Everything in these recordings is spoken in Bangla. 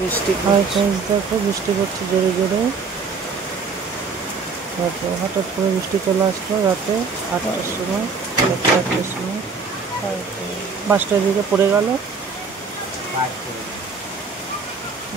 বৃষ্টি দেখো বৃষ্টি পড়ছে জোরে জোরে। হঠাৎ করে বৃষ্টি চলে আসলো রাতে 8টার সময়, 4টার সময়, 5টার দিকে পড়ে গেল।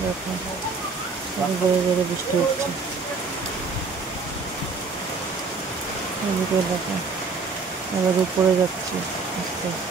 দেখো জোরে জোরে বৃষ্টি হচ্ছে। এদিকে দেখো এবার উপরে যাচ্ছি আস্তে আস্তে।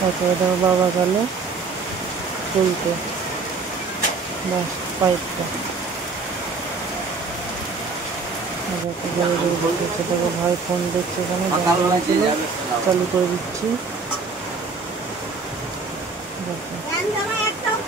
দেখো বাবা গেল তুলতে বাস পাইপটা। দেখো ভাই ফোন দেখছে, এখানে ছিল চালু করে দিচ্ছি। দেখো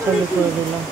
চালু করে দিলাম।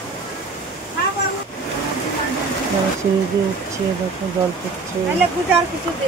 সিঁড়ি দিয়ে উঠছে, দেখো জল পড়ছে,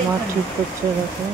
মা ঠিক করছে। দেখো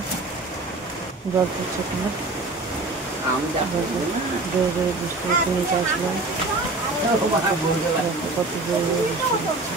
জল পড়ছে এখানে, জোরে জোরে বৃষ্টি হচ্ছে। নিচে আসলাম, কত জোরে জোরে বৃষ্টি হচ্ছে।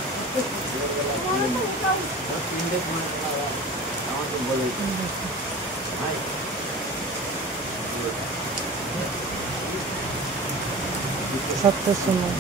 সাতটার সময়।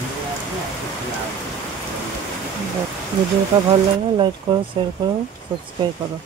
ভিডিওটা ভালো লাগে লাইক করো, শেয়ার করো, সাবস্ক্রাইব করো।